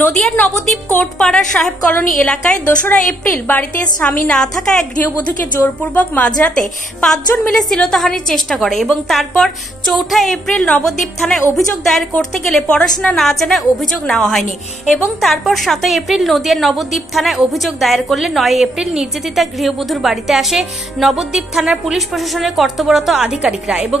নদিয়ার নবদ্বীপ কোর্টপাড়ার সাহেব কলোনি এলাকায় 2রা এপ্রিল বাড়িতে স্বামী না থাকা এক গৃহবধূকে জোরপূর্বক মাঝরাতে 5 জন মিলে শ্লীলতাহানির চেষ্টা করে এবং তারপর 4 এপ্রিল নবদ্বীপ থানায় অভিযোগ দায়ের করতে গেলে পড়াশোনা না জানায় অভিযোগ নেওয়া হয়নি এবং তারপর 7 এপ্রিল নদিয়ার নবদ্বীপ থানায় অভিযোগ দায়ের করলে 9 এপ্রিল নির্যাতিতা গৃহবধূর বাড়িতে আসে নবদ্বীপ থানার পুলিশ প্রশাসনের কর্তব্যরত আধিকারিকরা এবং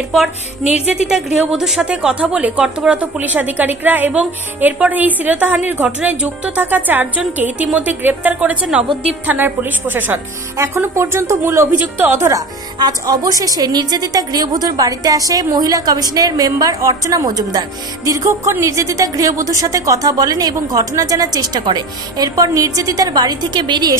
এরপর নির্যাতিতা গৃহবধূর সাথে কথা বলে কর্তব্যরত পুলিশ আধিকারিকরা এবং এরপর এই শ্লীলতাহানির ঘটনায় যুক্ত থাকা 4 জনকে ইতিমধ্যে গ্রেপ্তার করেছে নবদ্বীপ থানার পুলিশ প্রশাসন। এখনো পর্যন্ত মূল অভিযুক্ত অধরা। আজ অবশেষে নির্যাতিতা গৃহবধূর বাড়িতে আসে মহিলা কমিশনের মেম্বার অর্চনা মজুমদার। দীর্ঘক্ষণ নির্যাতিতা গৃহবধূর সাথে কথা বলেন এবং ঘটনা জানার চেষ্টা করে। এরপর নির্যাতিতার বাড়ি থেকে বেরিয়ে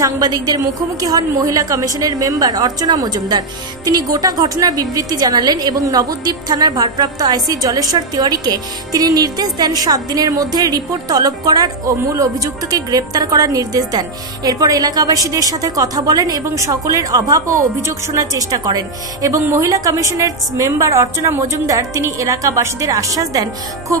সাংবাদিকদের মুখোমুখি হন মহিলা কমিশনের মেম্বার অর্চনা মজুমদার। তিনি গোটা ঘটনার বিবৃতি জানালেন এবং নবদ্বীপ থানার ভারপ্রাপ্ত আইসি জলেশ্বর তিওয়ারিকে তিনি নির্দেশ দেন 7 দিনের মধ্যে রিপোর্ট তলব করার ও মূল অভিযুক্তকে গ্রেপ্তার করার নির্দেশ দেন। এরপর এলাকাবাসীদের সাথে কথা বলেন এবং সকলের অভাব ও অভিযোগ শোনার চেষ্টা করেন এবং মহিলা কমিশনের মেম্বার অর্চনা মজুমদার তিনি এলাকাবাসীদের আশ্বাস দেন খুব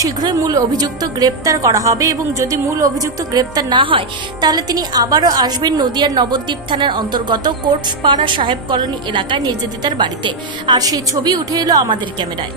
শীঘ্রই মূল অভিযুক্ত গ্রেপ্তার করা হবে এবং যদি মূল অভিযুক্ত গ্রেপ্তার না হয় তাহলে তিনি আবারও আসবেন নদিয়ার নবদ্বীপ থানার অন্তর্গত কোর্টপাড়া সাহেব কলোনি এলাকায় নির্যাতিতার বাড়িতে। আর সেই ছবি উঠে এলো আমাদের ক্যামেরায়।